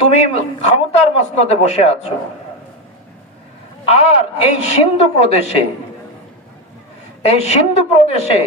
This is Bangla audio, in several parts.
তুমি ক্ষমতার মসনদে বসে আছো, আর এই সিন্ধু প্রদেশে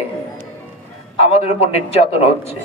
আমাদের উপর নির্যাতন হচ্ছে,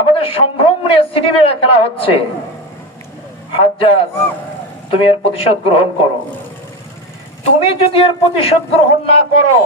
আমাদের সম্ভ্রম নিয়ে সিটি মেরে খেলা হচ্ছে। হাজ্জাজ, তুমি এর প্রতিশোধ গ্রহণ করো। তুমি যদি এর প্রতিশোধ গ্রহণ না করো,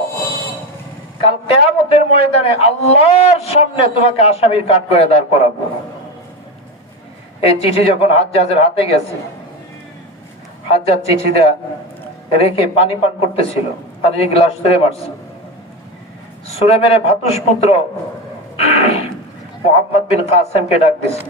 কাল কিয়ামতের ময়দানে আল্লাহর সামনে তোমাকে আসামির কাঠ করে দাঁড় করাবো। এই চিঠি যখন হাজ্জাজের হাতে গেছে, হাজ্জাজ চিঠিটা রেখে পানি পান করতেছিল, পানির গ্লাস ধরে মারছে। সুরে মেরে ভাতুষ পুত্র মোহাম্মদ বিন কাসেমকে ডাক দিছে।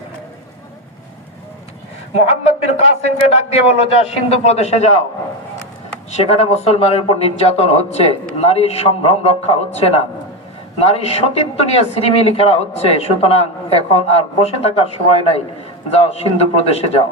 মোহাম্মদ বিন কাসেমকে ডাক দিয়ে বললো, যা সিন্ধু প্রদেশে যাও, সেখানে মুসলমানের উপর নির্যাতন হচ্ছে, নারীর সম্ভ্রম রক্ষা হচ্ছে না, নারীর সতীত্ব নিয়ে সিরিমিলি খেলা হচ্ছে, সুতরাং এখন আর বসে থাকার সময় নাই, যাও সিন্ধু প্রদেশে যাও।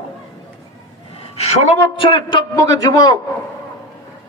16 বছরের টকবকে যুবক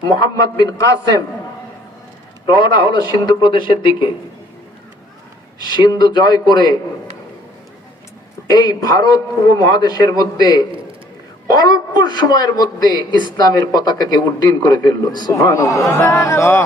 মোহাম্মদ বিন কাসেম রওনা হলো সিন্ধু প্রদেশের দিকে। সিন্ধু জয় করে এই ভারত উপমহাদেশের মধ্যে অল্প সময়ের মধ্যে ইসলামের পতাকাকে উড্ডীন করে ফেললো। সুবহানাল্লাহ।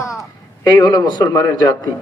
এই হলো মুসলমানের জাতি।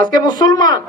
আজকে মুসলমান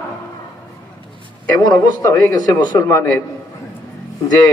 এমন অবস্থা হয়ে গেছে মুসলমানের, যে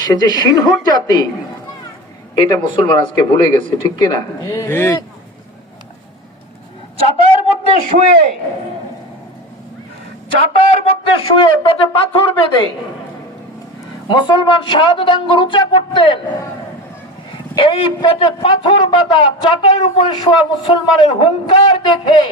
সে যে সিংহর জাতি, এটা মুসলমান আজকে ভুলে গেছে, ঠিক কিনা? চাটার মধ্যে শুয়ে পেটে পাথর বেঁধে মুসলমান শাহাদাত আঙ্গুর উঁচা করতেন। এই পেটে পাথর বাঁধা চাটার উপরে শোয়া মুসলমানের হুঙ্কার দেখে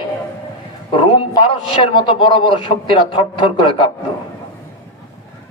রোম পারস্যের মতো বড় বড় শক্তিরা থরথর করে কাঁপত।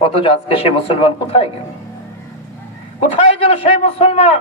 অথচ আজকে সেই মুসলমান কোথায় গেল? কোথায় গেল সেই মুসলমান?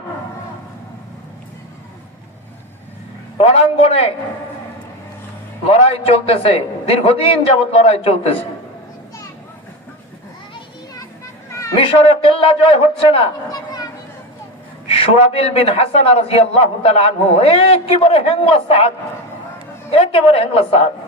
রণাঙ্গনে লড়াই চলতেছে, দীর্ঘদিন যাবত লড়াই চলতেছে। মিশরের কেল্লা জয় হচ্ছে না। সুরাবিল বিন হাসান রাদিয়াল্লাহু তাআলা আনহু একেবারে হেংলা সাহাবী,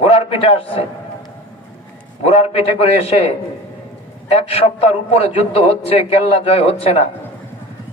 ঘোড়ার পিঠে আসছে। ঘোড়ার পিঠে করে এসে 1 সপ্তাহের উপরে যুদ্ধ হচ্ছে, কেল্লা জয় হচ্ছে না।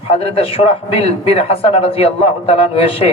হযরত সুরাহবিল বিন হাসান রাদিয়াল্লাহু তাআলা আনহু এসে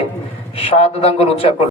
শাহাদাত আঙ্গুর উঁচা করলেন।